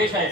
मंगेश आहे.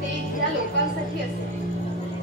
ते इथल्या लोकांसाठी असेल,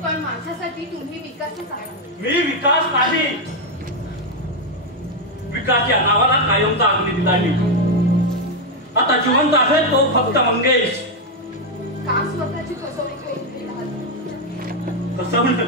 पण माझ्यासाठी तुम्ही विकासच आहात. मी विकास नाही. विकास या नावाला कायमचा अग्नी दिला मी. आता जिवंत आहे तो फक्त मंगेश. का स्वतःची फसवणूक करून राहता? फसवणं?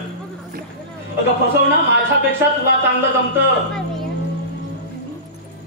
अगं फसवणं माझ्यापेक्षा तुला चांगलं जमतं.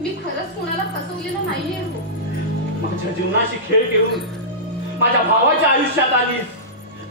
मी खरंच कोणाला फसवलेलं नाहीये हो. माझ्या जीवनाशी खेळ घेऊन माझ्या भावाच्या आयुष्यात आलीस,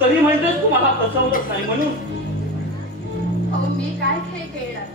तरी म्हणतेस तू मला फसवलंच नाही म्हणून. अहो मी काय खेळ खेळणार?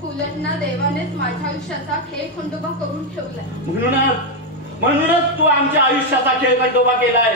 फुलंना देवानेच माझ्या आयुष्याचा खेळ खंडोबा करून ठेवलाय. म्हणूनच तू आमच्या आयुष्याचा खेळ खंडोबा केलाय.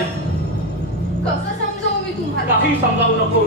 कसं समजावू मी तुम्हाला? काही समजावू नको.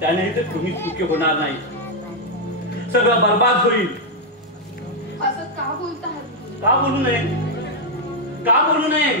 त्याने तर तुम्ही चुकी होणार नाही. सगळं बर्बाद होईल. असं का बोलता आहात? का बोलू नये? का बोलू नये?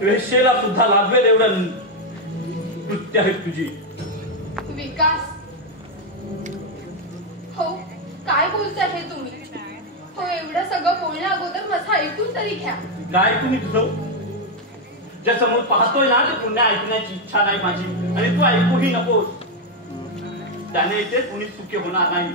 वेश्येला सुद्धा लागवेल एवढं नृत्य आहे तुझी. विकास, हो काय बोलताय हे तुम्ही? हो एवढं सगळं बोलण्या अगोदर माझं ऐकून तरी घ्या. काय तुम्ही तुझं ज्या समोर पाहतोय ना ते पुन्हा ऐकण्याची इच्छा नाही माझी, आणि तू ऐकूही नकोस. त्याने इथे कुणी चुकी होणार नाही.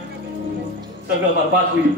सगळं बर्बाद होईल.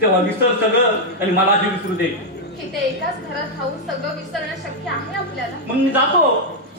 तेव्हा विसर सगळं आणि मलाही विसरू दे. इथे एकाच घरात राहून सगळं विसरणं शक्य आहे आपल्याला? मग मी जातो.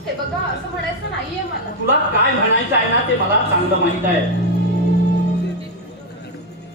हे बघा असं म्हणायचं नाहीये मला. तुला काय म्हणायचं आहे ना ते मला चांगलं माहित आहे.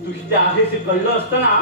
तू इथे आहेस हे कळलं असतं ना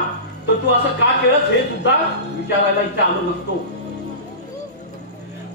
तर तू असं का केलंस हे सुद्धा विचारायला इथे आलो नसतो.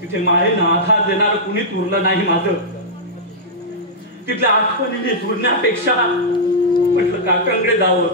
तिथे मायेनं आधार देणार कुणीच उरलं नाही माझं. तिथल्या आठवणीने झुरण्यापेक्षा म्हटलं काकांकडे जावं.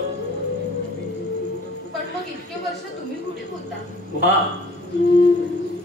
पण मग इतके वर्ष तुम्ही कुठे होता? वा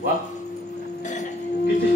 वा, किती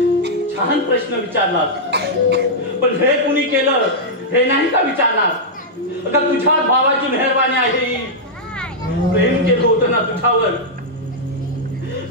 छान प्रश्न विचारलात. पण हे कुणी केलं हे नाही का विचारणार? अगं तुझ्या भावाची मेहरबानी आहे. प्रेम केलं होतं ना तुझ्यावर,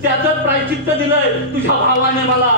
त्याचं प्रायचित्त दिलंय तुझ्या भावाने मला.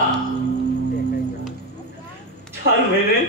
4 महिने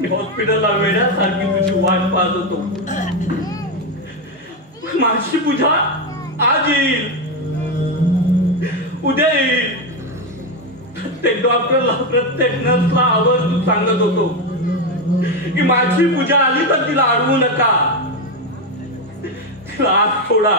मी हॉस्पिटलला वेड्यासारखी तुझी वाट पाहत होतो. माझी पूजा आज येईल, उद्या येईल. प्रत्येक डॉक्टरला प्रत्येक नर्सला आवर्जून सांगत होतो की माझी पूजा आली तर तिला अडवू नका, तिला आत सोडा.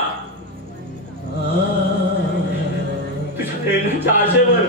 तुझ्या येण्याच्या आशेवर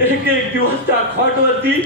एक एक दिवस त्या खॉटवरती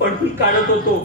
पडून काढत होतो.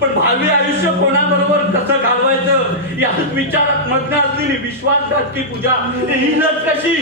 पण भावी आयुष्य कोणाबरोबर कसं घालवायचं या विचारात मग्न असलेली विश्वासघातकी पूजा येईलच कशी?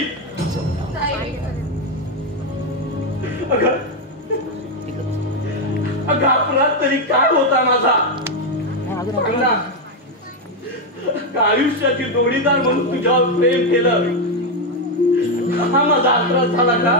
अगं अपराध तरी काय होता माझा? आयुष्याची जोडीदार म्हणून तुझ्यावर प्रेम केलं, हा माझा अपराध झाला का?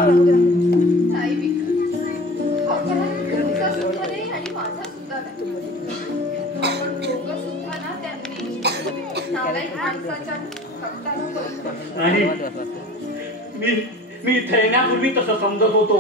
मी इथे येण्यापूर्वी तसं समजत होतो,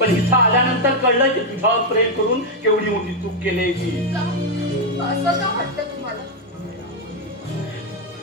पण इथं आल्यानंतर कळलं की तुझ्यावर प्रेम करून केवढी मोठी चूक केली. असं का वाटतं तुम्हाला?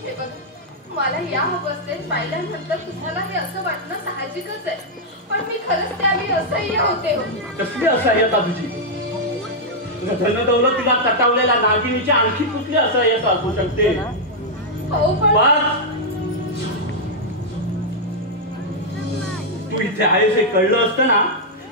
हे बघ, मला या अवस्थेत पाहिल्यानंतर तुम्हाला हे असं वाटणं साहजिकच आहे, पण मी खरंच त्यावेळी असह्य होते. कसली असह्यता तुझी? धनदौलतीला तटावलेल्या नागिनीची आणखी कुठली असह्यता असू शकते? तू इथे आहेस हे कळलं असतं ना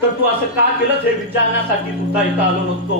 तर तू असं का केलं हे विचारण्यासाठी सुद्धा इथं आलो नसतो.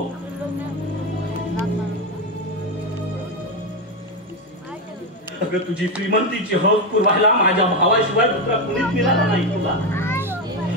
अगं तुझी श्रीमंतीची हौस पुरवायला माझ्या भावाशिवाय दुसरा कुणीच मिळाला नाही तुला.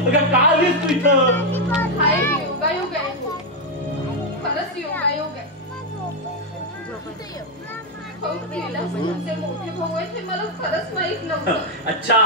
अगं का आलीस तू इथं? योगायोग आहे, खरंच योगायोग आहे. मोठे भाऊ आहेत हे मला खरंच माहित नव्हतं. अच्छा,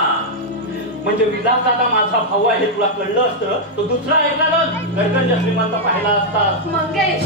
म्हणजे विलास दादा माझा भाऊ आहे हे तुला कळलं असतं तो दुसरा एखादा गडगंज श्रीमंत पाहिला असता. मंगेश,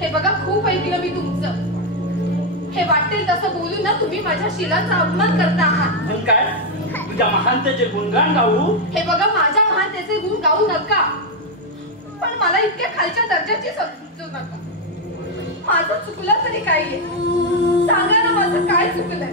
हे बघा खूप ऐकलं मी तुमचं. हे वाटेल तसं बोलू ना तुम्ही माझ्या शिलाचा अपमान करता आहात. काय तुझ्या महानतेचे गुणगान गाऊ. हे बघा, माझ्या महानतेचे गुण गाऊ नका, पण मला इतक्या खालच्या दर्जाची समजू नका. माझं चुकलं तरी काय आहे? सांगा ना, माझं काय चुकलंय?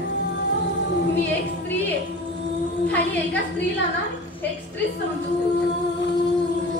मी एक स्त्री आहे आणि एका स्त्रीला ना एक स्त्रीच समजून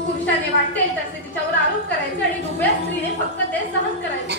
पुरुषाने वाटेल तसे तिच्यावर आरोप करायचे आणि दुबळ्या स्त्रीने फक्त ते सहन करायचे.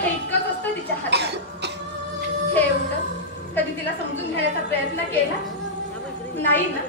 हे इतकंच असतं तिच्या हातात. हे एवढं कधी तिला समजून घेण्याचा प्रयत्न केला नाही ना?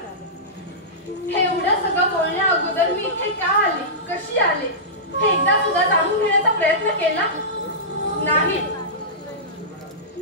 हे एवढं सगळं बोलण्या अगोदर मी इथे का आले, कशी आले, हे एकदा सुद्धा जाणून घेण्याचा प्रयत्न केला नाही.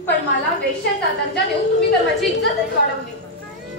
पण मला वेश्याचा दर्जा देऊन तुम्ही तर माझी इज्जतच वाढवली.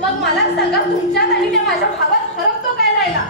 मग मला सांगा, तुमच्यात आणि त्या माझ्या भावात फरक तो काय राहिला?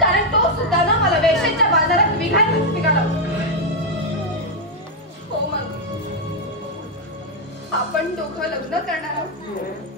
कारण तो सुद्धा ना मला वेश्याच्या बाजारात विकायलाच निघाला. हो, मग आपण दोघं लग्न करणार आहोत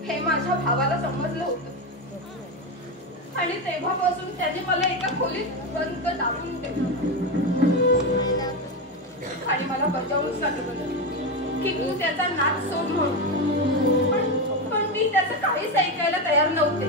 हे माझ्या भावाला समजलं होतं आणि तेव्हापासून त्याने मला एका खोलीत बंद टाकून ठेवलं आणि मला बजावून सांगितलं की तू त्याचा नाच सोड म्हणून. पण मी त्याचं काहीच ऐकायला तयार नव्हते.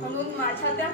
म्हणून माझ्या त्या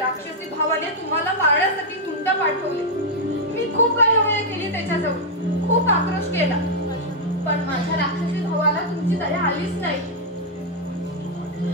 राक्षसी भावाने तुम्हाला मारण्यासाठी तुंड पाठवले. मी खूप वेळ केली त्याच्याजवळ, खूप आक्रोश केला, पण माझ्या राक्षसी भावाला तुमची दया आलीच नाही.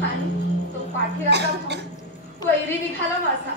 आणि तो पाठीराचा भाऊ वैरी निघाला माझा.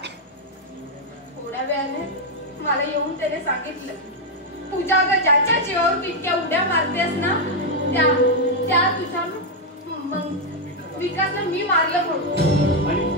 थोड्या वेळाने मला येऊन त्याने सांगितलं, पूजा, अगं ज्याच्या जीवावर इतक्या उड्या मारतेस ना, त्या तुझ्या विकासला मी मारलं म्हणून.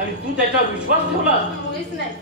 आणि तू त्याच्यावर विश्वास ठेवला? मुळीच नाही.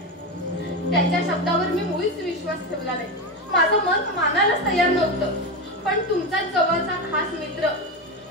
त्याच्या शब्दावर मी मुळीच विश्वास ठेवला नाही. माझं मन मानायलाच तयार नव्हतं. पण तुमचा जवळचा खास मित्र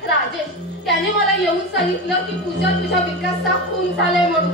राजेश, त्याने मला येऊन सांगितलं की पूजा, तुझ्या विकासचा खून झालाय म्हणून.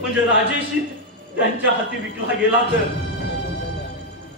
म्हणजे राजेशही त्यांच्या हाती विकला गेला तर?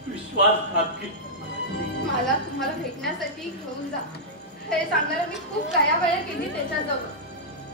विश्वासघातकी. मला तुम्हाला भेटण्यासाठी घेऊन जा हे सांगायला मी खूप कायाबाया केली त्याच्याजवळ,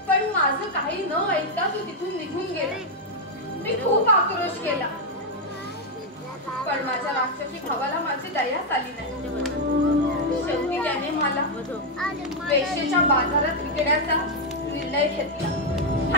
पण माझं काही न ऐकता तो तिथून निघून गेला. मी खूप आक्रोश केला, पण माझ्या राक्षसी भावाला माझी दयाच आली नाही. शेवटी त्याने मला वेश्येच्या बाजारात विकण्याचा निर्णय घेतला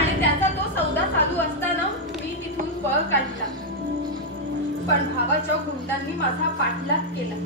आणि त्याचा तो सौदा चालू असताना मी तिथून पळ काढला. पण भावाच्या गुंडांनी माझा पाठलाग केला.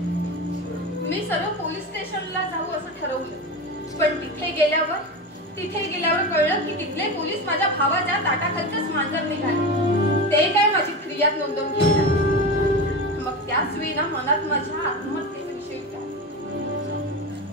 मी सरळ पोलीस स्टेशनला जाऊ असं ठरवलं, पण तिथे गेल्यावर कळलं की तिथले पोलीस माझ्या भावाच्या ताटाखालचंच मांजर निघाले. ते काय माझी फिर्याद नोंदवून घेतात. मग त्याच वेळेला मनात माझ्या आत्महत्येविषयी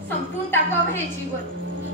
संपून टाकावं हे जीवन.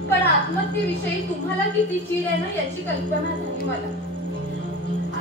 पण आत्महत्येविषयी तुम्हाला किती चीड आहे ना याची कल्पना झाली मला.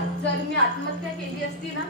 आज जर मी आत्महत्या केली असती ना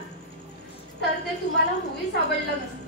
तर ते तुम्हाला मुळीच आवडलं नसतं.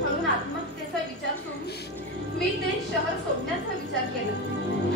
म्हणून आत्महत्येचा विचार सोडून मी ते शहर सोडण्याचा विचार केला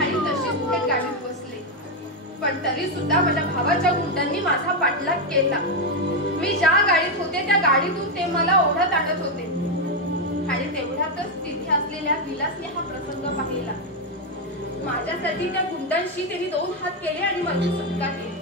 आणि तशीच ते गाडीत बसले. पण तरी सुद्धा माझ्या भावाच्या गुंडांनी माझा पाठलाग केला. मी ज्या गाडीत होते त्या गाडीतून ते मला ओढत आणत होते आणि तेवढ्यातच तिथे असलेल्या विलासने हा प्रसंग पाहिला. माझ्यासाठी त्या गुंडांशी त्यांनी 2 हात केले आणि माझी सुटका केली.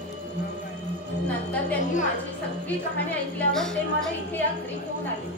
नंतर त्यांनी माझी सगळी कहाणी ऐकल्यावर ते मला इथे या घरी घेऊन आले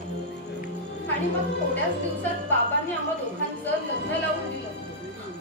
आणि मग थोड्याच दिवसात बाबांनी आम्हा दोघांचं लग्न लावून दिलं.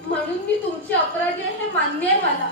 म्हणून मी तुमची अपराधी आहे हे मान्य आहे मला.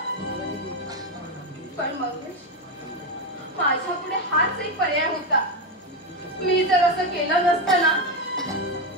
पण मंगेश, माझ्या पुढे हाच एक पर्याय होता. मी जर असं केलं नसतं ना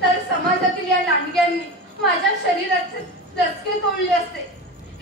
तर समाजातील या लांडग्यांनी माझ्या शरीराचे दचके तोडले असते.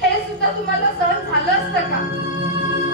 हे सुद्धा तुम्हाला सहन झालं असतं का?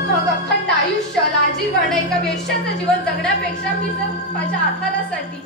मग अखंड आयुष्य लाजीरवाणं एका वेश्याचं जीवन जगण्यापेक्षा मी जर माझ्या आधारासाठी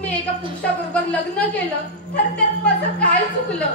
मी एका पुरुषाबरोबर लग्न केलं तर त्यात माझं काय चुकलं?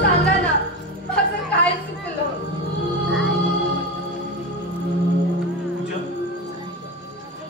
सांगा ना, माझं काय चुकलं?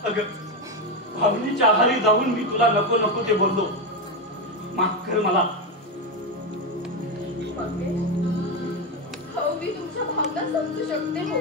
अगं, भावनेच्या आहारी जाऊन मी तुला नको नको ते बोललो. माफ कर मला. हो, मी तुमच्या भावना समजू शकते. हो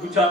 पूजा,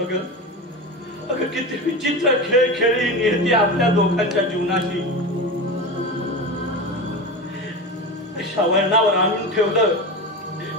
अगं किती विचित्र खेळ खेळी नियती आपल्या दोघांच्या जीवनाशी. अशा वळणावर आणून ठेवलं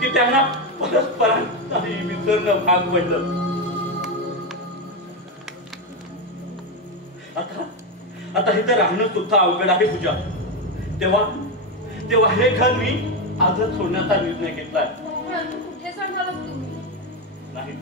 की त्यांना परस्परांनाही विसरणं भाग पडलं. आता इथं राहणं सुद्धा अवघड आहे पूजा. तेव्हा हे घर मी आजच सोडण्याचा निर्णय घेतलाय. कुठे जाणार तुम्ही? नाही,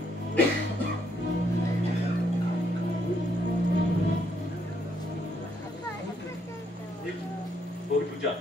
होय पूजा,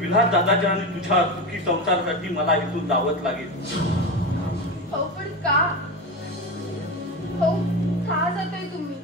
विलास दादाच्या आणि तुझ्या सुखी संसारासाठी मला इथून जावंच लागेल. हो पण का? हो का जाताय तुम्ही?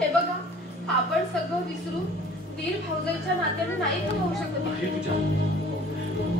हे बघा, आपण सगळं विसरून दीर भाऊजाईच्या नात्याने नाही कमावू शकत. नाही तुझ्या,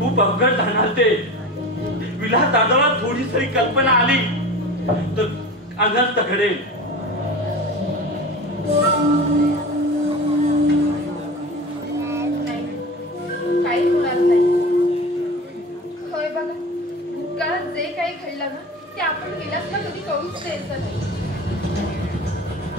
खूप अवघड जाणार ते. विलास दादाला थोडीशी कल्पना आली तर अनर्थ घडेल. काही होणार नाही. होय बघा, भूतकाळात जे काही घडलं ना ते आपण विलासला कधी कळूच द्यायचं नाही.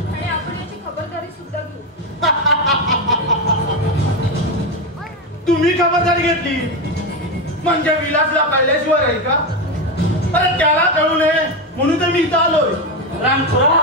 आणि आपण याची खबरदारी सुद्धा घेऊ. तुम्ही खबरदारी घेतली म्हणजे विलासला कळल्याशिवाय आहे का? अरे त्याला कळू नये म्हणून तर मी इथं आलोय. रामखोरा,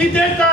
इथे का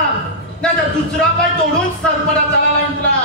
नाही तर दुसरा पाय तोडून सरपडा चालायला तुला.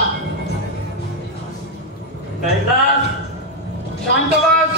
कैलास, शांत बस.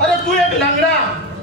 अरे तू एक लंगडा,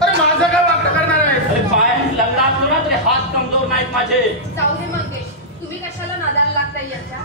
अरे माझं काय वाटतं करणार आहे? अरे पाय लंगडा असलो ना तरी हात कमजोर नाहीत माझे. जाऊ दे मंगेश, तुम्ही कशाला नादाला लागताय याच्या?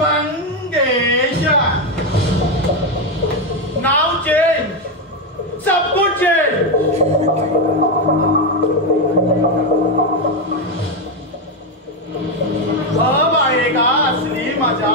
मंगेश नाव चेंज, सब कुछ चेंज. अब आएगा असली मजा.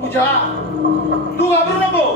पूजा, तू घाबरू नको.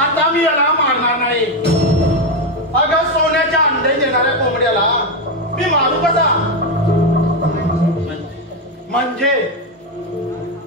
आता मी याला मारणार नाही. अगं सोन्याच्या अंडे देणाऱ्या कोंबड्याला मी मारू कसा? म्हणजे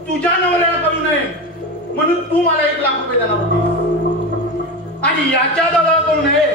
तुझ्या नवऱ्याला कळू नये म्हणून तू मला 1 लाख रुपये देणार होती आणि याच्या दादाला कळू नये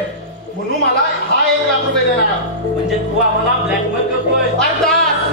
म्हणून मला हा 1 लाख रुपये देणार. म्हणजे तू आम्हाला ब्लॅकमेल करतोय? अर्थात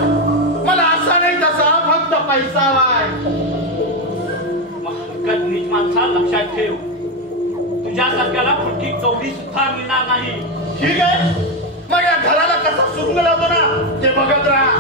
मला असा नाही तसा फक्त पैसा हवाय. नीच माणसा लक्षात ठेव, तुझ्यासारख्याला फुटकी कवडी सुद्धा मिळणार नाही. ठीक आहे, मग या घराला कसा सुरुंग लावतो ना ते बघत राहा.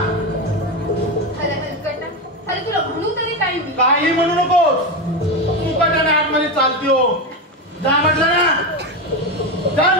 अरे तुला म्हणू तरी काही मी? काही म्हणू नकोस. तू कशाने आतमध्ये चालती हो? जा म्हटलं ना, चल.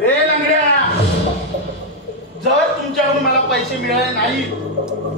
रे लंगड्या, जर तुमच्याकडून मला पैसे मिळाले नाही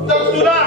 तर तुला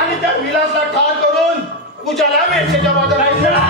आणि त्या विलासला ठार करून पूजाला वेचेच्या बाजूला.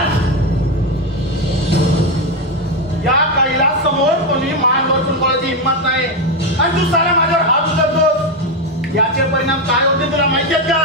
या कैलास समोर कोणी मान वरतून कोणाची हिंमत नाही आणि तू सारा माझ्यावर हात उचलतोस. याचे परिणाम काय होते तुला माहिती आहेत का?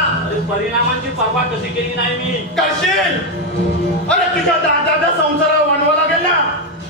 परिणामांची पर्वा कशी केली नाही मी. करशील. अरे तुझ्या दादाचा संसाराला वणवा लागेल ना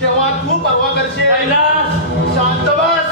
तेव्हा तू परवा करशील. कैलास, शांत बस,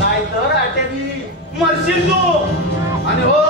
नाहीतर अटॅकी मरशील तू. आणि हो,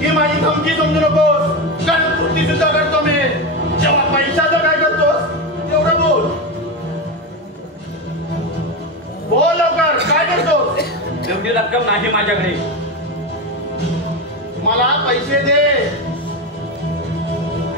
ही माझी धमकी समजू नकोस. कारण कृती सुद्धा करतो मी. जेव्हा पैशाचं काय करतोस तेवढं बोल. बोल लवकर, काय करतोस? एवढी रक्कम नाही माझ्याकडे. मला पैसे दे.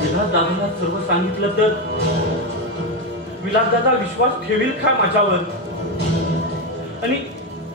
विलास दादाला सर्व सांगितलं तर विलास दादा विश्वास ठेवील का माझ्यावर? आणि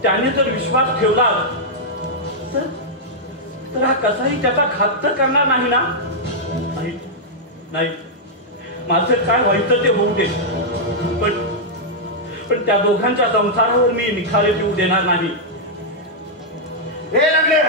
त्याने जर विश्वास ठेवला तर हा कसाही त्याचा घात तर करणार नाही ना? नाही, माझं काय व्हायचं ते होऊ दे, पण त्या दोघांच्या संसारावर मी निखारे देऊ देणार नाही. हे लागले,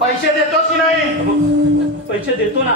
पैसे देतोस की नाही? पैसे देतो ना.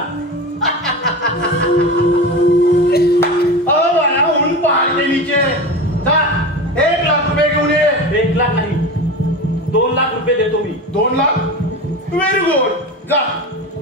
मला ऊन पाडले नीचे. जा, 1 लाख रुपये घेऊन ये. 1 लाख नाही, 2 लाख रुपये देतो मी. 2 लाख? Very good. जा,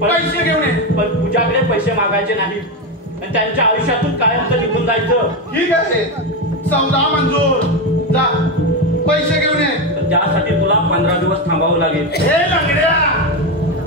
पैसे घेऊन ये. पण तुझ्याकडे पैसे मागायचे नाही आणि त्यांच्या आयुष्यातून कायमचं निघून जायचं. ठीक आहे, सौदा मंजूर. जा, पैसे घेऊन ये. त्यासाठी तुला 15 दिवस थांबावं लागेल. हे लंगड्या,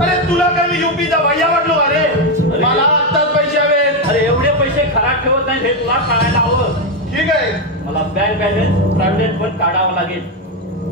अरे तुला काय मी युपीचा भैया वाटलो? अरे मला आत्ताच पैसे हवेत. अरे एवढे पैसे खराब ठेवत नाही हे तुला कळायला हवं. ठीक आहे, मला बँक बॅलन्स प्रायव्हेट पण काढावं लागेल.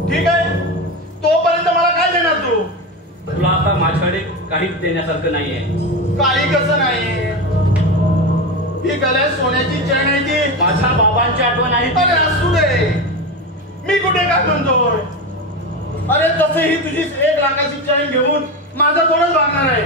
ठीक आहे. तोपर्यंत मला काय देणार तू? तुला आता माझ्याकडे काहीच देण्यासारखं नाहीये. काही कसं नाही. ही गळ्यात सोन्याची चैन आहे ती माझ्या बाबांची आठवण आहे ती. अरे असू दे, मी कुठे काय म्हणतोय. अरे तसंही तुझी 1 लाखाची चैन घेऊन माझं थोडंच भागणार आहे,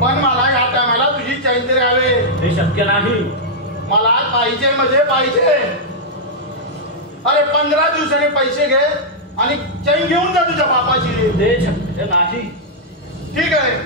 पण मला या टायमाला तुझी चैन तरी हवे. हे शक्य नाही. मला पाहिजे म्हणजे पाहिजे. अरे 15 दिवसांनी पैसे घे आणि चैन घेऊन जा तुझ्या बापाची. ते शक्य नाही. ठीक आहे,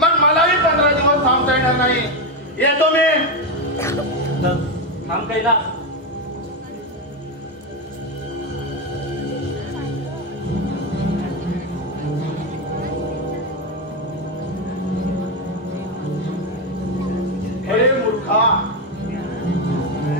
मग मलाही 15 दिवस थांबता येणार नाही. येतो मी. थांब कैलास. अरे मूर्खा,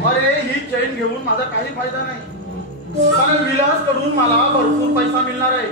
अरे ही चैन घेऊन माझा काही फायदा नाही, कारण विलास कडून मला भरपूर पैसा मिळणार आहे,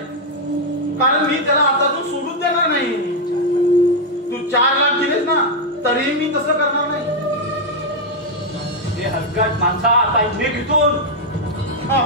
कारण मी त्याला हातातून सोडून देणार नाही. तू 4 लाख दिलेस ना तरी मी तसं करणार नाही. हे हलकट माणसा, आता निघ इथून. हा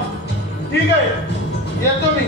ठीक आहे, येतो मी.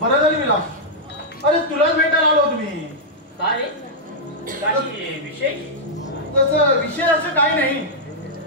बरं झाली विलास, अरे तुलाच भेटायला आलो तुम्ही. काय काही विशेष? तसं विशेष असं काही नाही.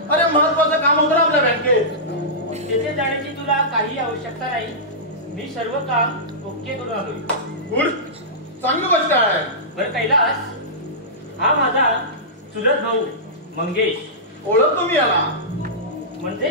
अरे महत्वाचं काम होतं ना आपल्या बँकेत. तेथे जाण्याची तुला काही आवश्यकता नाही. मी सर्व काम ओके करून आलोय. गुड, चांगली गोष्ट आहे. बरं कैलास, हा माझा चुलत भाऊ मंगेश. ओळखतो मी याला. म्हणजे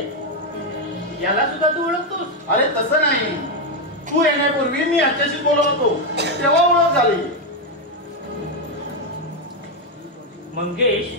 याला सुद्धा तू ओळखतोस? अरे तसं नाही, तू येण्यापूर्वी मी याच्याशी बोलत होतो तेव्हा ओळख झाली. मंगेश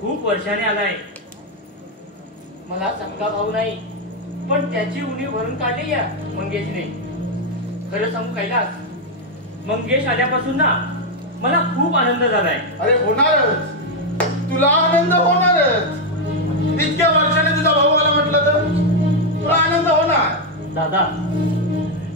खूप वर्षाने आलाय. मला सक्का भाऊ नाही, पण त्याची उणीव भरून काढली या मंगेशने. खरं सांगू कैलास, मंगेश आल्यापासून ना मला खूप आनंद झालाय. अरे होणारच, तुला आनंद होणारच. इतक्या वर्षाने तुझा भाऊ मला म्हटलं तर तुला आनंद होणार. दादा,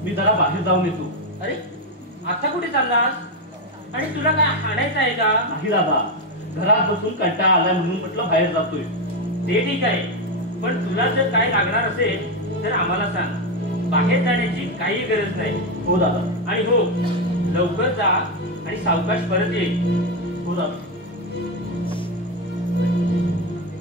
मी जरा बाहेर जाऊन येतो. अरे आता कुठे चाललास? आणि तुला काय हाणायचं आहे का? नाही दादा, घरात बसून कंटाळा आलाय म्हणून म्हटलं बाहेर जातोय. ते ठीक आहे, पण तुला जर काय लागणार असेल तर आम्हाला सांग. बाहेर जाण्याची काही गरज नाही. हो दादा. आणि हो, लवकर जा आणि सावकाश परत ये. हो दादा.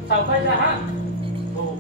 सावकाश जा. हा हो.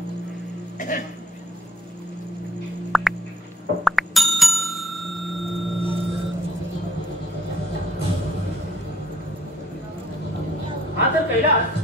हा तर कैलास,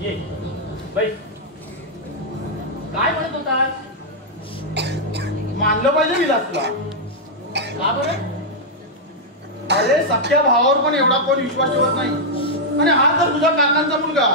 ये बैस. काय म्हणत होतास? मानलं पाहिजे विलास तुला. का बरं? अरे सख्या भावावर पण एवढा कोण विश्वास ठेवत नाही, आणि हा तर तुझ्या काकांचा मुलगा.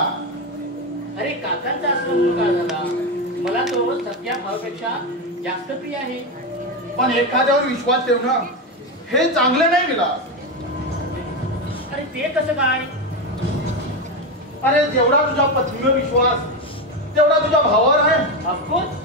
अरे काकांचा असला मुलगा झाला, मला तो सख्या भावापेक्षा जास्त प्रिय आहे. पण एखाद्यावर विश्वास ठेवणं हे चांगलं नाही विलास. अरे ते कसं काय? अरे जेवढा तुझ्या पत्नीवर विश्वास तेवढा तुझ्या भावावर आहे. ऑफकोर्स.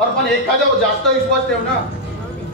और पण एखाद्यावर जास्त विश्वास ठेवणं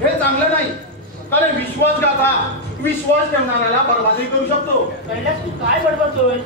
हे चांगलं नाही, कारण विश्वासघात हा विश्वास ठेवणाऱ्याला बरबादी करू शकतो. कैलास, तू काय बडबडतोय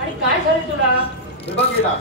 आणि काय झाले तुला? हे बघ विलास,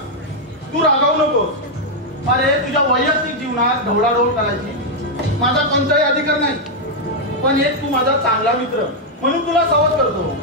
तू रागावू नकोस. अरे तुझ्या वैयक्तिक जीवनात ढवळाढवळ करायची माझा कोणताही अधिकार नाही, पण एक तू माझा चांगला मित्र म्हणून तुला सावध करतो.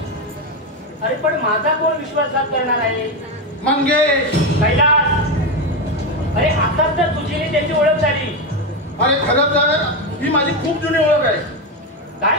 अरे पण माझा कोण विश्वासघात करणार आहे? मंगेश. कैलास, अरे आताच तर तुझी आणि त्याची ओळख झाली. अरे खरं तर ही माझी खूप जुनी ओळख आहे. काय?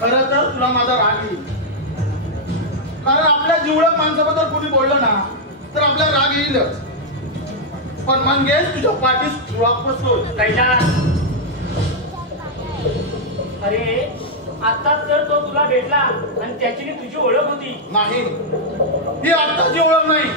खरं तर तुला माझा राग येईल, कारण आपल्या जिवलग माणसाबद्दल कोणी बोललं ना तर आपला राग येईलच. पण मंगेश तुझ्या पाठीस सुळाक बसतोय. कैलास, अरे आताच तर तो तुला भेटला आणि त्याची तुझी ओळख होती. नाही, ही आत्ताची ओळख नाही.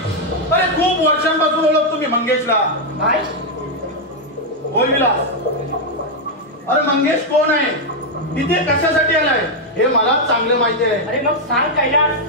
अरे खूप वर्षांपासून ओळखतो मी मंगेशला. काय? बोल विलास. अरे मंगेश कोण आहे, इथे कशासाठी आलाय हे मला चांगलं माहिती आहे. अरे मग सांग कैलास,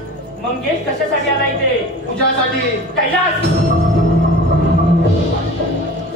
मंगेश कशासाठी आला इथे? तुझ्यासाठी. कैलास,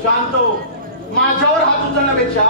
शांत हो. माझ्यावर हात उचलण्यापेक्षा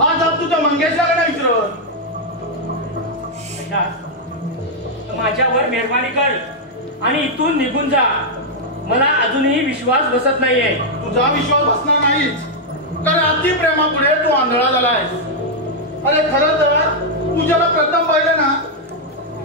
हा जाब तुझ्या मंगेशला का नाही विचारत? कैलास, माझ्यावर मेहरबानी कर आणि इथून निघून जा. मला अजूनही विश्वास बसत नाहीये. तुझा विश्वास बसणार नाहीच, कारण अति प्रेमापुढे तू आंधळा झालाय. अरे खरं तर तुझ्याला प्रथम पाहिलं ना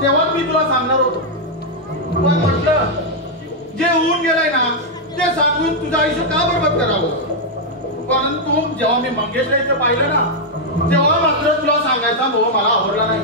तेव्हाच मी तुला सांगणार होतो, पण म्हटलं जे होऊन गेलंय ना ते सांगून तुझं आयुष्य का बरबाद करावं. परंतु जेव्हा मी मंगेशला इथे पाहिलं ना तेव्हा मात्र तुला सांगायचा मोह मला आवडला नाही.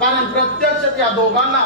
कारण प्रत्यक्ष त्या दोघांना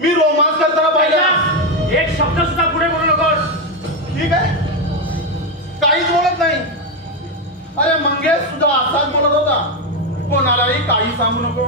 मी रोमांस करताना पाहिलं. एक शब्द सुद्धा पुढे बोलू नकोस. ठीक आहे, काहीच बोलत नाही. अरे मंगेश सुद्धा असाच बोलत होता, कोणालाही काही सांगू नको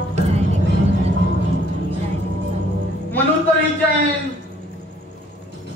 म्हणून. तर ही चैन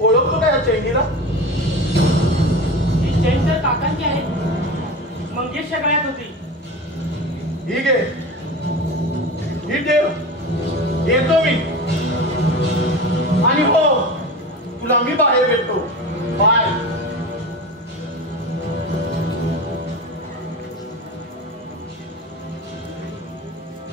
ओळखतो का या चैनीला? ही चैन तर काकांची आहे, मंगेशच्या गळ्यात होती. ठीक आहे, ही ठेव, येतो मी. आणि हो, तुला मी बाहेर भेटतो. बाय.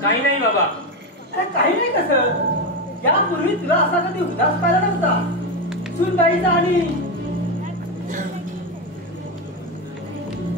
काही नाही बाबा. अरे काही नाही कसं, यापूर्वी तुला असा कधी उदास पाहिला नव्हता. सुनबाईचा आणि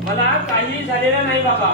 मला काही झालेलं नाही बाबा.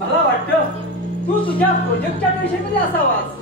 मला वाटतं तू तुझ्या प्रोजेक्टच्या टेन्शन मध्ये असावास,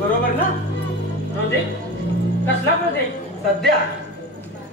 बरोबर ना? प्रोजेक्ट? कसला प्रोजेक्ट? सध्या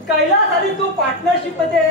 कैलास आणि तू पार्टनरशिप मध्ये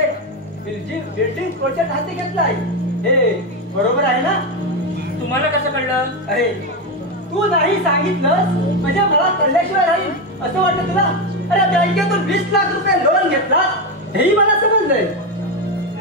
बिल्डिंग प्रोजेक्ट हाती घेतलाय, हे बरोबर आहे ना? तुम्हाला कसं कळलं? अरे तू नाही सांगितलंस म्हणजे मला कळल्याशिवाय राहील असं वाटतं तुला? अरे बँकेतून 20 लाख रुपये लोन घेतला हेही मला समजलंय.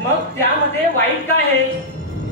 मग त्यामध्ये वाईट काय आहे?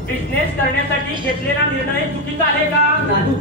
बिझनेस करण्यासाठी घेतलेला निर्णय चुकीचा आहे का? नाही.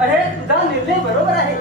अरे तुझा निर्णय बरोबर आहे,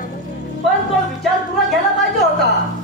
पण तो विचार तुला घ्यायला पाहिजे होता.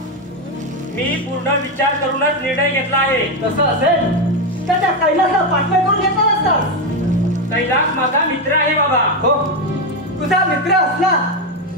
मी पूर्ण विचार करूनच निर्णय घेतला आहे. तसं असेल तर त्या कैलासला पार्टनर करून घेतला नसतास. कैलास माझा मित्र आहे बाबा. हो, तुझा मित्र असला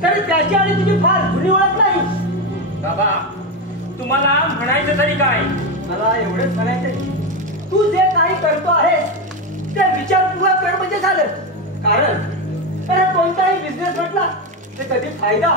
तरी त्याची आणि तुझी फार जुनी ओळख नाही. बाबा तुम्हाला म्हणायचं तरी काय? मला एवढंच म्हणायचंय, तू जे काही करतो आहेस ते विचारपूर्वक कर म्हणजे झालं. कारण अरे कोणताही बिझनेस म्हटला तर कधी फायदा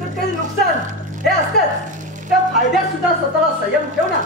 तर कधी नुकसान हे असतंच. त्या फायद्यात सुद्धा स्वतःला संयम ठेवणं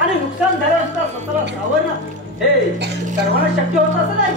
आणि नुकसान झाल्यावर सुद्धा स्वतःला सावरणं हे सर्वांना शक्य होत असं नाही.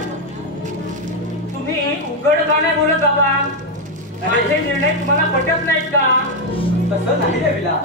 तुम्ही उघड का नाही बोलत बाबा? माझे निर्णय तुम्हाला पटत नाहीत का? तसं नाही रे विला,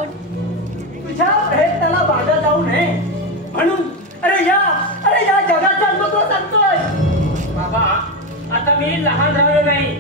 तुझ्या प्रयत्नाला बाधा जाऊ नये म्हणून अरे या जगाचा अनुभव सांगतोय. बाबा आता मी लहान राहिलो नाही.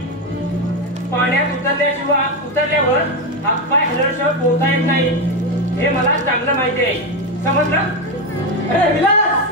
पाण्यात उतरल्यावर हातपाय हलवल्याशिवाय पोहता येत नाही हे मला चांगलं माहिती आहे. समजलं? अरे विलास,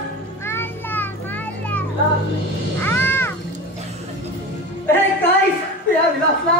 अरे काय सांगतो या विलासला?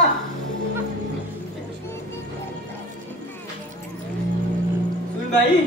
सुनबाई,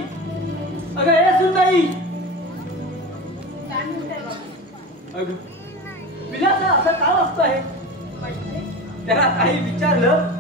अगं हे सुनबाई, काय म्हणताय बाबा? अगं विलासला असं का वागतो आहे? त्याला काही विचारलं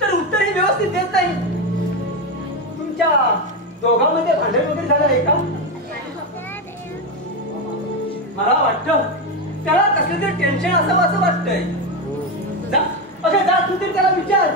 तर उत्तरही व्यवस्थित देत नाही. तुमच्या दोघांमध्ये भांडण वगैरे झालं आहे का? मला वाटतं त्याला कसलं तरी टेन्शन असावं असं वाटतंय. जा तू तरी त्याला विचार.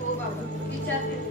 हो बाबा, विचारते त्याला.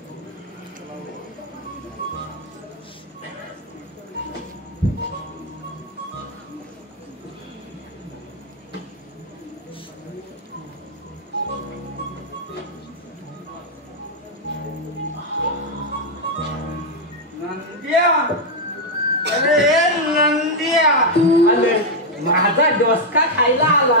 माझा डोसका खायला आला.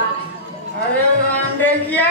अरे रांडेकिया,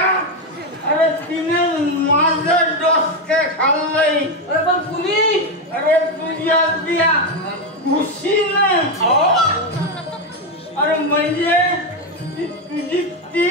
अरे तिने माझं डोसके खाल्लंय. अरे पण कुणी? अरे तुझ्या त्या खुशीने. अरे म्हणजे तुझी ती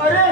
अरे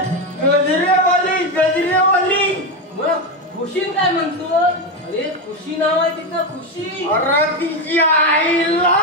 गजरेवाली. मग खुशीन काय म्हणतो? अरे खुशी नाव आहे तिचं, खुशी. अरे तिची आईला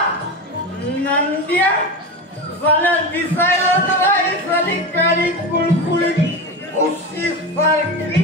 नंद्या मला दिसायला तर आई साली काळी कुळकुळी खुशी सारखी.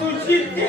तुझी ती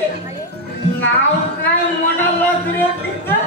नाव काय म्हणाला रे तिचं?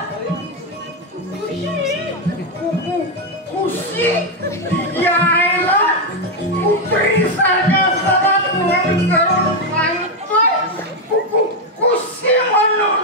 खुशी. यायला कुत्री सारखा सदा फोन करून सांगतोय खुशी म्हणून.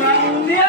नंद्या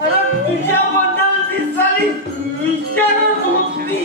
अरे तुझ्याबद्दल दिसाली विचारत होती.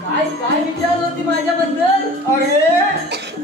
काय काय विचारत होती माझ्याबद्दल? अरे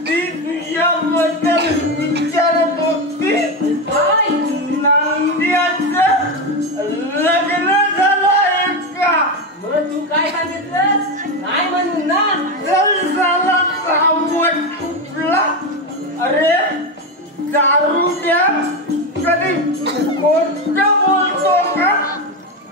ती तुझ्याबद्दल विचारत होती काय? नंद्याचं लग्न झालंय का? मग तू काय सांगितलं? नाही म्हणून ना. चल झाला सावट कुठला. अरे दारू द्या कधी खोटं बोलतो का?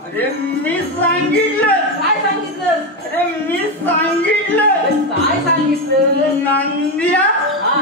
अरे मी सांगितलं. काय सांगितलं? अरे मी सांगितलं. काय सांगितलं? नंद्या हा.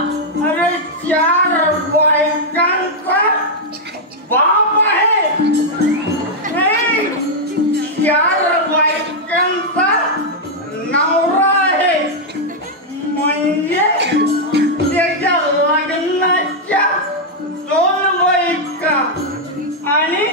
अरे 4 बायकांचा बाप आहे. नाही, 4 बायकांचा नवरा आहे. म्हणजे त्याच्या लग्नाच्या 2 बायका आणि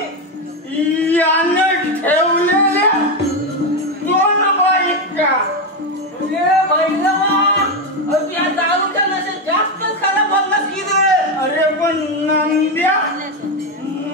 यानं ठेवलेल्या 2 बायका. या दारूच्या नशेत जास्तच खराब बोललास की रे. अरे पण नंद्या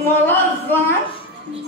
मला सांग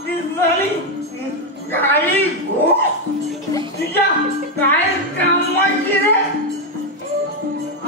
ती झाली काळी घोष तुझ्या काय कामाची रे?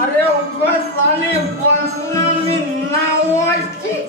अरे उगाच आले बदनामी नावाची.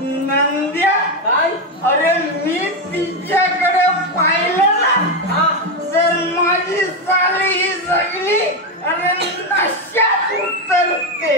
नंद्या काय? अरे मी तिच्याकडे पाहिलं ना हा. जर माझी साली ही जगली अरे नशात उतरते.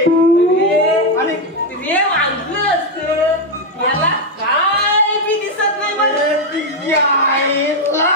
आणि रे वाजलं असतं याला काय बी दिसत नाही मला. अरे तिच्या आईला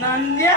नंद्या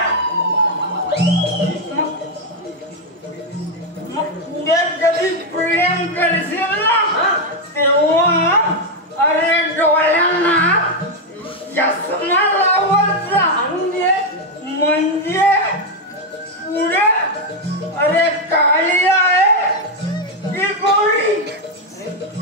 मग पुढे कधी प्रेम करशील ना तेव्हा अरे डोळ्यांना चष्मा लावत जा. म्हणजे पुढे अरे काळी आहे की गोरी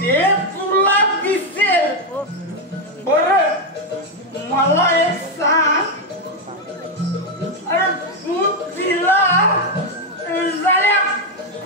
ते तुला दिसेल. बरं मला एक सांग. अरे तू तिला झाल्या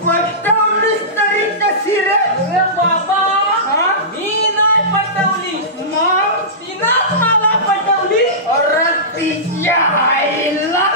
पटवलीस तरी कशी रे? अरे बाबा हा? मी नाही पटवली, मग तिनंच मला पटवली. अरे तिच्या आईला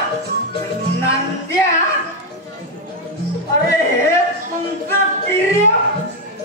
नंद्या अरे हे तुमचं प्रिय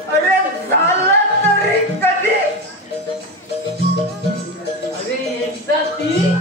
अरे झालं तरी कधी? अरे एकदा ती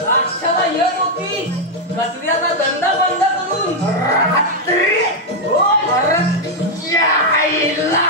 राक्षसाला येत होती कचऱ्याचा धंदा बंद करून. रात्री अरे तिच्या आईला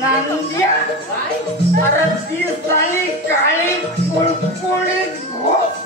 नंद्या काय? अरे ती साली काळी कुळकुळीत घोष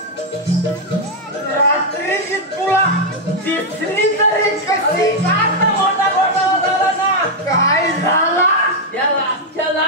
रात्रीची तुला दिसली तरी कशी? आता मोठा घोटाळा झाला ना. काय झाला? त्या राक्षसाला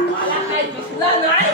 मला काय दिसला नाही.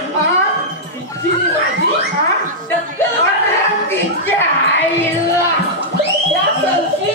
दिसली माझी टक्कल अरे तिच्या आईला त्या सलकी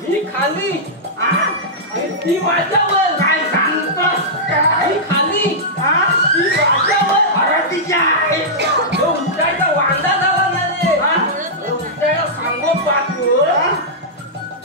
मी खाली आणि ती माझ्यावर. काय सांगतोस काय? मी खाली ती माझ्यावर. अरे तिच्या आईला तो उंचाईचा वांदा झाला ना रे. उंचाईला सांगो पाहतो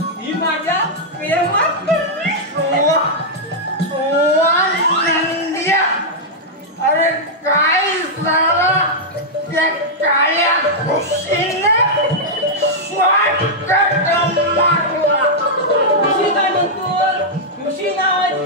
ती माझ्या प्रेमात पडली. नंद्या अरे काय झाला त्या काळ्या खुशीने शॉर्टकट मारला. खुशी काय म्हणतो? खुशी नावाची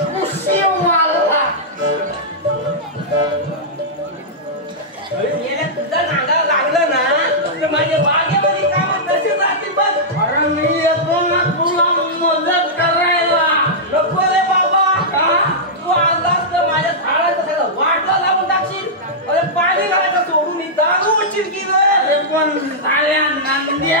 पण झाल्या नंद्या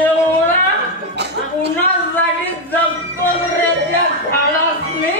एवढा कुणासाठी जगतो रे त्या झाडासनी?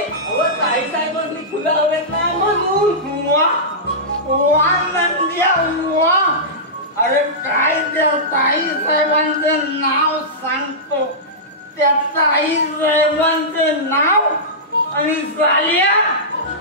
ताई साहेबांनी फुलं हवेत ना म्हणून वा नंद्या वा. अरे काय त्या ताई साहेबांचं नाव सांगतो, त्या ताई साहेबांचं नाव आणि झाल्या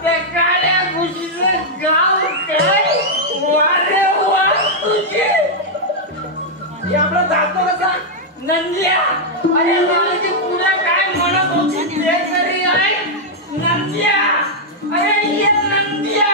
त्या काळ्या खुशीचं गाव काय वारे वा तुझे. आपलं जातो कसा नंद्या. अरे मालकी तुला काय म्हणत होती ते तरी आहे नंद्या. अरे ये नंद्या.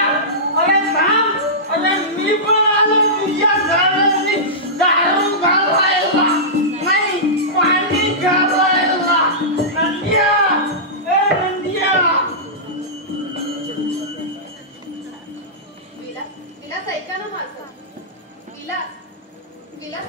अरे थांब. अरे मी पण आलो तुझ्या घरात दारू घालायला नाही पाणी घालायला. नंद्या ए नंद्या. विलास ऐका ना माझं. विलास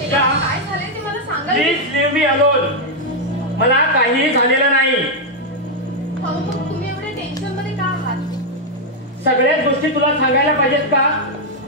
काय झालंय ते मला सांगा. Please leave me alone. मला काहीही झालेलं नाही. मग तुम्ही एवढे टेन्शन मध्ये का आहात? सगळ्याच गोष्टी तुला सांगायला पाहिजेत का?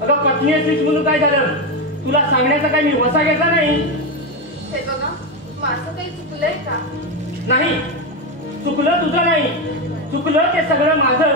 अगं पत्नी असलीच म्हणून काय झालं? तुला सांगण्याचा काही मी वसा घेतला नाही. हे बघा माझं काही चुकलंय का? नाही, चुकलं तुझं नाही, चुकलं ते सगळं माझं.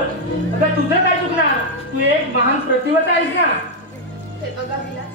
अगं तुझं काय चुकणार? तू एक महान प्रतिवत आहेस ना. हे बघा विलास,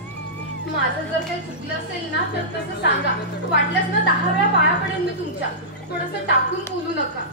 माझं जर काही चुकलं असेल ना तर तसं सांगा. वाटल्यास ना 10 वेळा पाया पडेल मी तुमच्या. थोडंसं टाकून बोलू नका.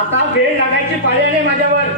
आता वेळ लागायची पाळी आली माझ्यावर.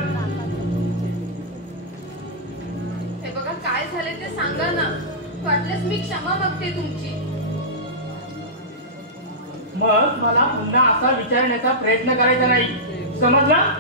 हे बघा काय झाले ते सांगा ना. वाटल्यास मी क्षमा मागते तुमची. मग मला पुन्हा असा विचारण्याचा प्रयत्न करायचा नाही, समजलं?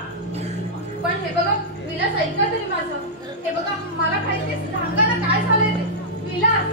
पण हे बघा विलास ऐका तरी माझं. हे बघा मला काही ते सांगा ना काय झालंय ते. विलास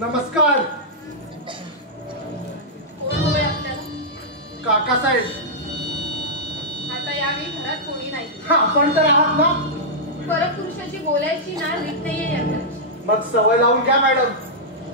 नमस्कार. कोण हवंय आपल्याला? काकासाहेब. आता यावेळी घरात कोणी नाही. हा आपण तर आहात ना. परपुरुषाची बोलायची ना रीत नाहीये या घरची. मग सवय लावून घ्या मॅडम,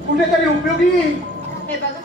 कुठेतरी उपयोगी. हे बघा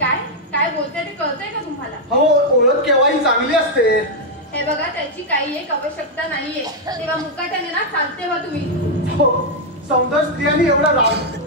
काय काय बोलताय ते कळतंय का तुम्हाला? हो, ओळख केव्हाही चांगली असते. हे बघा त्याची काही एक आवश्यकता नाहीये. तेव्हा मुकाट्याने ना चालते व्हा तुम्ही. हो, सौंदर्य स्त्रियांनी एवढं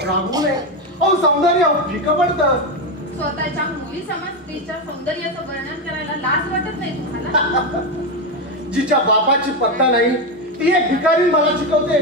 रागवू नये. अहो सौंदर्य फिकं पडतं. स्वतःच्या मुली समाज स्त्रीच्या सौंदर्याचं वर्णन करायला लाज वाटत नाही तुम्हाला? जिच्या बापाची पत्ता नाही ती एक भिकारी मला शिकवते.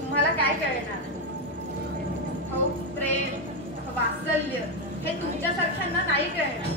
तुम्हाला काय कळणार? हो, प्रेम वात्सल्य हे तुमच्यासारख्यांना नाही कळणार.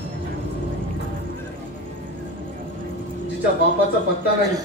जिच्या बापाचा पत्ता नाही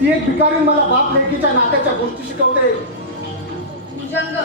ती एक भिकारी मला बाप लेकीच्या नात्याच्या गोष्टी शिकवते. भुजंग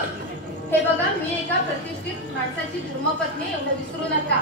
हे बघा मी एका प्रतिष्ठित माणसाची धर्मपत्नी एवढं विसरू नका.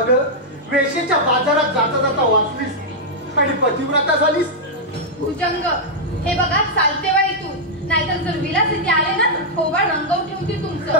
अगं वेशेच्या बाजारात जाता जाता वाचलीस आणि पतिव्रता झालीस. भुजंग हे बघा चालते वा इथून, नाहीतर जर विलास इथे आले ना तर थोबाड रंगवून ठेवतील तुमचं.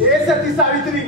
हे सती सावित्री,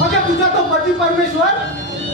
अगं तुझा तो पती परमेश्वर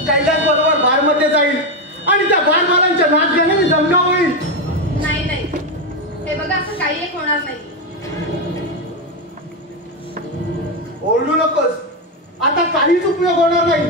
कैलास बरोबर बारमध्ये जाईल आणि त्या बारमालांच्या नाच गाण्याने दंगा होईल. नाही नाही हे बघा असं काही एक होणार नाही. ओरडू नकोस, आता काहीच उपयोग होणार नाही.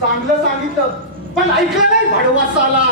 चांगलं सांगितलं पण ऐकलं नाही भाडवासाला.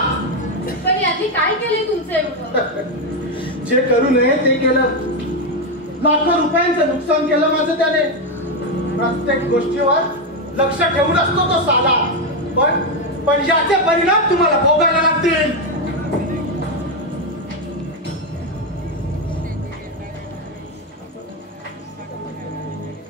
पण यांनी काय केले तुमचं एवढं? जे करू नये ते केलं. लाखो रुपयांचं नुकसान केलं माझं त्याने. प्रत्येक गोष्टीवर लक्ष ठेवून असतो तो साला. पण याचे परिणाम तुम्हाला भोगायला लागतील.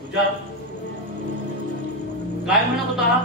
तुझ्या काय म्हणत होता?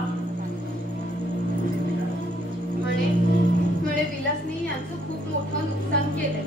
म्हणे विलासनी यांचं खूप मोठं नुकसान केलंय.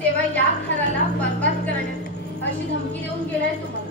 तेव्हा या घराला बरबाद करण्यात अशी धमकी देऊन गेलाय तुम्हाला.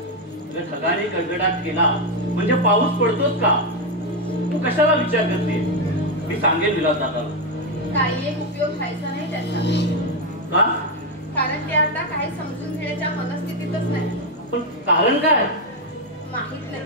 ढगाने गडगडाट केला म्हणजे पाऊस पडतोच का? तू कशाला विचार करते? मी सांगेन विलास दादाला. काही एक उपयोग व्हायचा नाही त्याचा. का? कारण ते आता काही समजून घेण्याच्या मनस्थितीतच नाही. पण कारण काय? माहित नाही,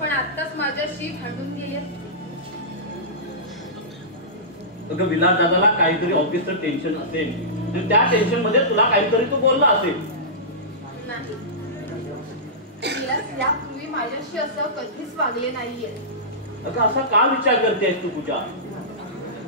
पण आत्ताच माझ्याशी भांडून गेले. अगं विलास दादाला काहीतरी ऑफिसचं टेन्शन असेल, त्या टेन्शन मध्ये तुला काहीतरी तू बोलला असेल. नाही यापूर्वी माझ्याशी असं कधीच वागले नाहीये. अगं असा का विचार करतेस तू पूजा?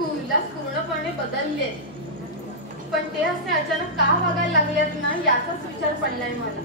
उल्हास पूर्णपणे बदलले, पण ते असे अचानक का वागायला लागलेत ना याचाच विचार पडलाय मला.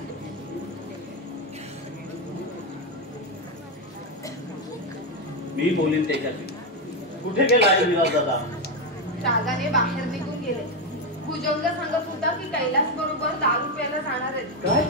मी बोलीन त्याच्याशी. कुठे गेला विलास दादा? रागाने बाहेर निघून गेले. भुजंग सांगत होता की कैलास बरोबर दारू प्यायला जाणार आहेत. काय?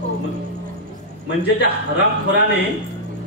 हो. म्हणजे त्या हरामखोराने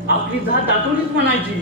आपली जात दाखवलीच म्हणायची.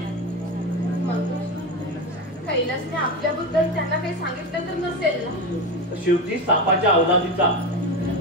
कैलासने आपल्याबद्दल त्यांना काही सांगितलं तर नसेल ना? शेवटी सापाच्या अवलादीचा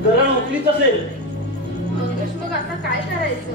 गरण ओकलीच असेल. मंगेश, मग आता काय करायचं?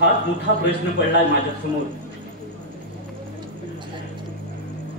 हाच मोठा प्रश्न पडलाय माझ्या समोर.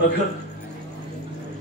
अगं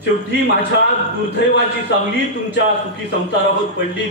शेवटी माझ्या दुर्दैवाची सावली तुमच्या सुखी संसारावर पडली.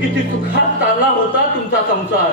किती सुखात चालला होता तुमचा संसार,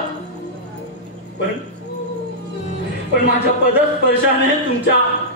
पण माझ्या पदस्पर्शाने तुमच्या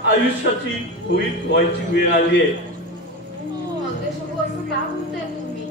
आयुष्याची होळी व्हायची वेळ आली आहे. मंगेश, असं का बोलताय तुम्ही?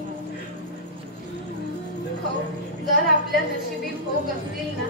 हो, जर आपल्या नशिबी भोग असतील ना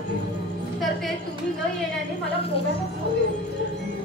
तर ते तुम्ही न येण्याने मला भोगायलाच हवे.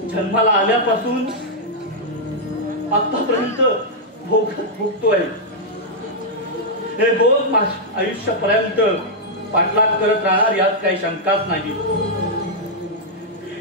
जन्माला आल्यापासून आतापर्यंत भोगतोय. हे भोग माझ्या आयुष्यापर्यंत पाठलाग करत राहणार यात काही शंकाच नाही.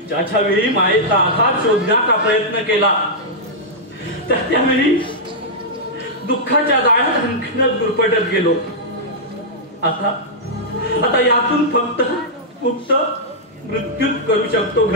ज्याच्या वेळी मायेचा आघात शोधण्याचा प्रयत्न केला तर त्यावेळी दुःखाच्या जाळ्यात आणखीनच गुरफटत गेलो. आता यातून फक्त मुक्त मृत्यूच करू शकतो.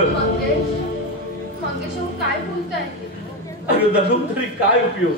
मंगेश, काय बोलताय? धरून तरी काय उपयोग?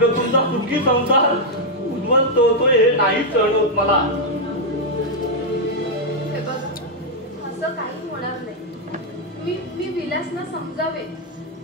तुमचा सुखी संसार उद्ध्वस्त होतोय हे नाही सहन होत मला. हे बघ, असं काही होणार नाही. मी विलासना समजावे,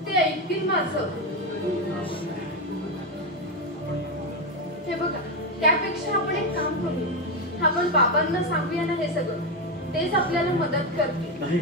ते ऐकतील माझं. हे बघा, त्यापेक्षा आपण एक काम करू. आपण बाबांना सांगूया ना हे सगळं. तेच आपल्याला मदत करतील. नाही,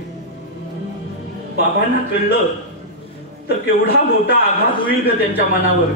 बाबांना कळलं तर केवढा मोठा आघात होईल ग त्यांच्या मनावर.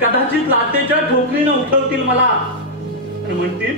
कदाचित लातेच्या ठोकरीनं उठवतील मला आणि म्हणतील,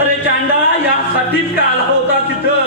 अरे चांडाळा, यासाठीच का आला होता तिथं?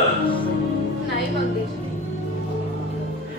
नाही मंगेश,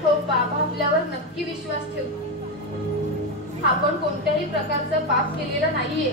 हो, बाबा आपल्यावर नक्की विश्वास ठेवतील. आपण कोणत्याही प्रकारचं पाप केलेलं नाहीये.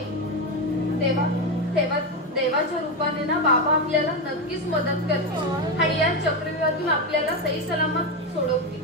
देवाच्या रूपाने ना बाबा आपल्याला नक्कीच मदत करतील आणि या चक्रव्यूहातून आपल्याला सही सलामत सोडवतील.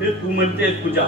हे तू म्हणतेस पूजा.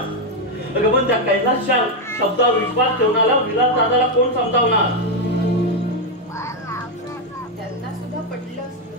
अगं पण त्या कैलासच्या शब्दावर विश्वास ठेवणारा विलास दादाला कोण समजावणार? त्यांना सुद्धा पटलं असतं,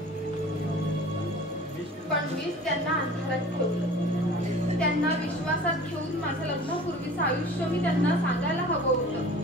पण मीच त्यांना अंधारात ठेवलं. त्यांना विश्वासात घेऊन माझं लग्नापूर्वीचं आयुष्य मी त्यांना सांगायला हवं होतं.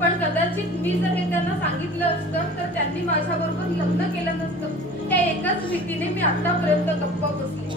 पण कदाचित मी जर हे त्यांना सांगितलं असतं तर त्यांनी माझ्याबरोबर लग्न केलं नसतं. त्या एकाच भीतीने मी आतापर्यंत गप्प बसले.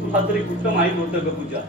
तुला तरी कुठं माहित होतं ग पूजा,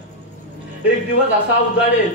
एक दिवस असा उजाडेल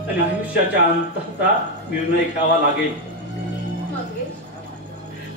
आणि आयुष्याच्या अंताचा निर्णय घ्यावा लागेल.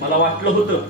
मला वाटलं होतं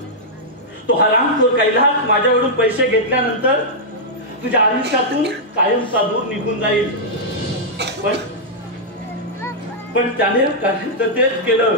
तो हरामखोर कैलास माझ्याकडून पैसे घेतल्यानंतर तुझ्या आयुष्यातून कायमचा दूर निघून जाईल, पण त्याने तेच केलं.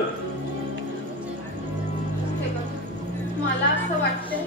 मला असं वाटतंय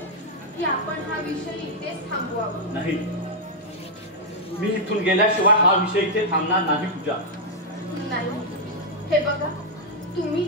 की आपण हा विषय इथेच थांबवावा. नाही, मी इथून गेल्याशिवाय हा विषय इथे थांबणार नाही पूजा. नाही, हे बघा, तुम्ही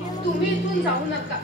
इथून जाऊ नका.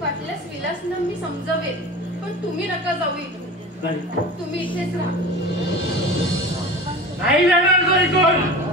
वाटल्यास विलासना मी समजावेन, पण तुम्ही नका जाऊ इथून. नाही, तुम्ही इथेच राहा. नाही जाणार तो इथून.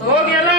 तो गेला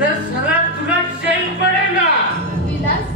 तर सगळा तुला चैन पडेल ना. विलास,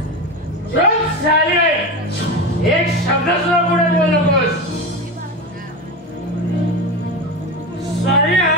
एक शब्द सुद्धा पुढे बोलू नकोस. साऱ्या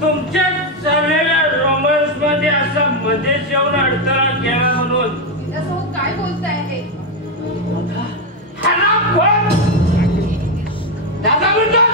तुमच्या चाललेल्या रोमन्स मध्ये असा मध्ये येऊन अडथळा केला म्हणून. विलास हो, काय बोलताय हे? दादा म्हणतोस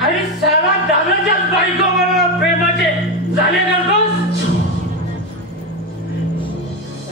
आणि सर्व दादाच्याच बायको बरोबर प्रेमाचे झाले करतोस.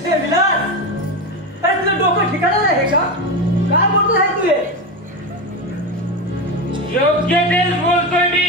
विलास, अरे तुझं डोकं ठिकाणं आहे का? काय बोलतो आहे तू हे? योग्य तेच बोलतोय मी.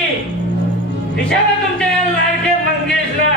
विचारा तुमच्या या लाडके मंगेशला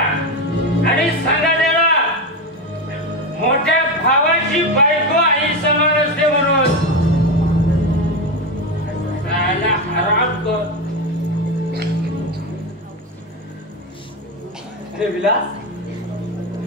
आणि सांगा त्याला मोठ्या भावाची बायको आई समान असते म्हणून. त्याला हराम कर. अरे विलास,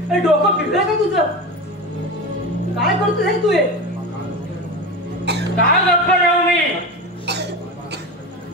अरे डोकं फिरलंय का तुझं? काय करतोय तू हे? का गप्प राहू मी?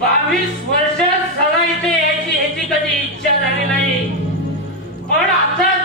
22 वर्षात सगळं इथे याची कधी इच्छा झाली नाही, पण आताच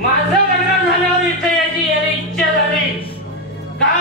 माझं लग्न झाल्यावर इथे याची इच्छा झाली. का?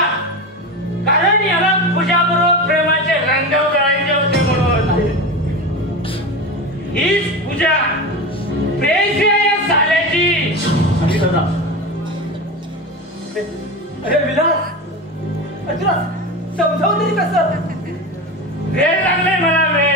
कारण याला पूजाबरोबर प्रेमाचे रंग उधळायचे होते म्हणून. हीच पूजा प्रेयसी आहे या साल्याची. अरे विलास, तुला समजावून तरी कसं? वेळ लागलाय मला, वेळ.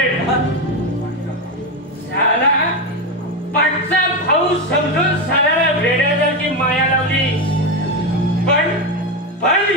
साला पाठचा भाऊ समजून साल्याला वेड्यासारखी माया लावली, पण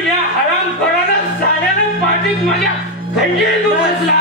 या हरामखोराला साल्यानं पाठीत माझ्या खंजीर बसला.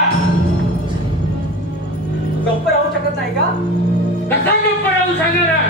गप्प राहू शकत नाही का? कसा गप्प राहू सांगा ना?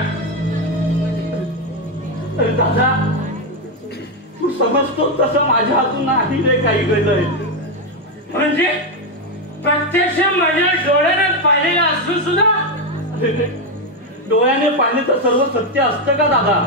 अरे दादा, तू समजतो तसं माझ्या हातून नाही रे काही घडलंय. म्हणजे प्रत्यक्ष माझ्या डोळ्याने पाहिलेलं असून सुद्धा? अरे डोळ्याने पाहिले तर सर्व सत्य असतं का दादा?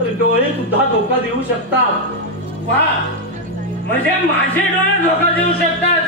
अरे डोळे सुद्धा धोका देऊ शकतात. वा, म्हणजे माझे डोळे धोका देऊ शकतात.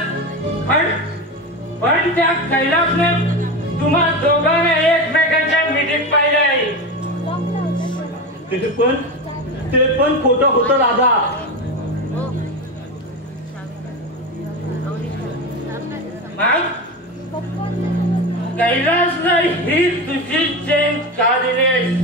पण त्या कैलासने तुम्हा दोघांना एकमेकांच्या मिठीत पाहिलंय. ते पण खोटं होतं दादा. मग कैलासला ही तुझी चेन का दिलीस?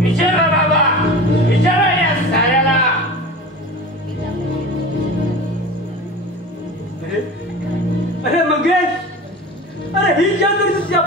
विचारा बाबा, विचारा या साऱ्याला. अरे मंगेश, अरे ही क्या करी तुझ्या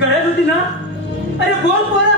गळ्यात होती ना? अरे बोल पोरा,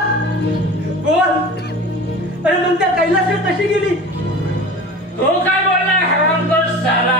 बोल. अरे मग त्या कैलासला कशी गेली? तो काय बोलला हरामखोर साला?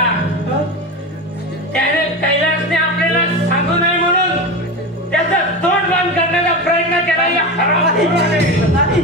त्याने कैलासने आपल्याला सांगू नये म्हणून त्याचं तोंड बंद करण्याचा प्रयत्न केला या हरामखोराने. नाही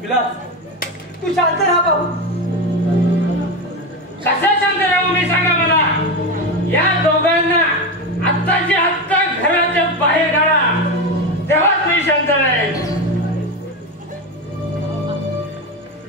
विलास, तू शांत राहा बाबू. कसा शांत राहू मी सांगा मला? या दोघांना आत्ताच्या आत्ता घराच्या बाहेर काढा, तेव्हाच मी शांत राहील.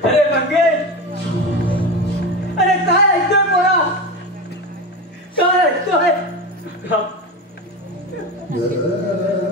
अरे मंगेश, अरे काय ऐकतोय पोरा? काय ऐकतोय?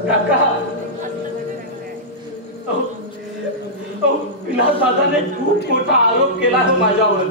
काका, विलास दादाने खूप मोठा आरोप केला आहे माझ्यावर.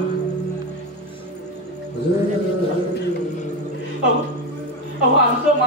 आमचं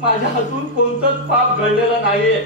माझ्या हातून कोणतंच पाप घडलेलं नाहीये.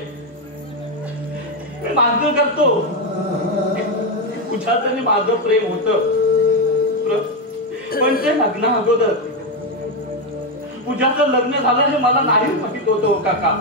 मी मान्य करतो, तुझ्यात आणि माझं प्रेम होतं, पण ते लग्ना अगोदर पूजाचं लग्न झालं हे मला नाही माहित होतं काका.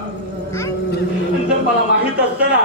जर मला माहित असतं ना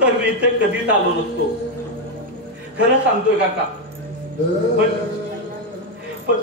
तर मी इथे कधीच आलो नसतो. खरं सांगतोय काका. पण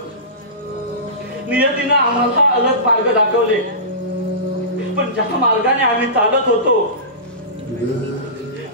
नियतीनं आम्हाला अलग मार्ग दाखवले, पण ज्या मार्गाने आम्ही चालत होतो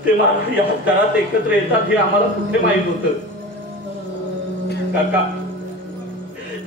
ते मार्ग या घरात एकत्र येतात हे आम्हाला कुठे माहित होतं. काका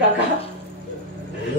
काका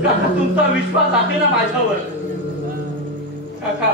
काका, तुमचा विश्वास आहे ना माझ्यावर? काका,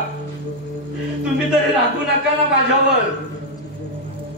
तुम्ही तरी राखू नका ना माझ्यावर?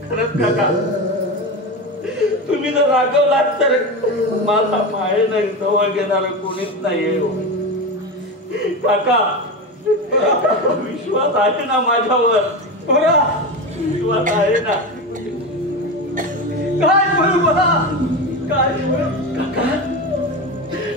खरंच काका, तुम्ही जर रागवलात तर माझा मायेनं जवळ घेणार कोणीच नाहीये. काका, विश्वास आहे ना माझ्यावर? विश्वास आहे ना? काय बोलू बोला? काय काका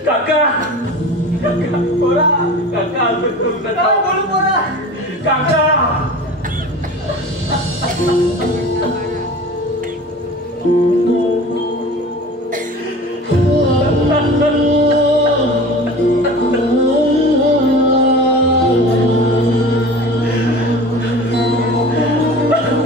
काका काका बोला. काका असं करू नका. काय बोलू बोला? काका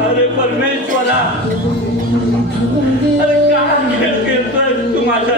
अरे परमेश्वरा, अरे काय खेळ खेळतोय तू माझ्या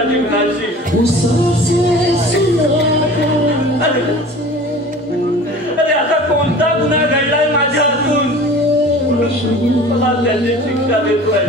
का देतोय?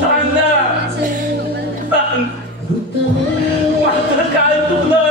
सांग ना, सांग. माझं काय चुकलं?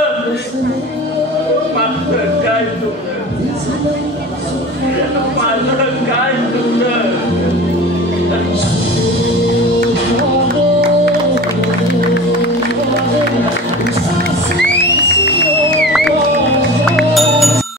माझं काय चुकलं?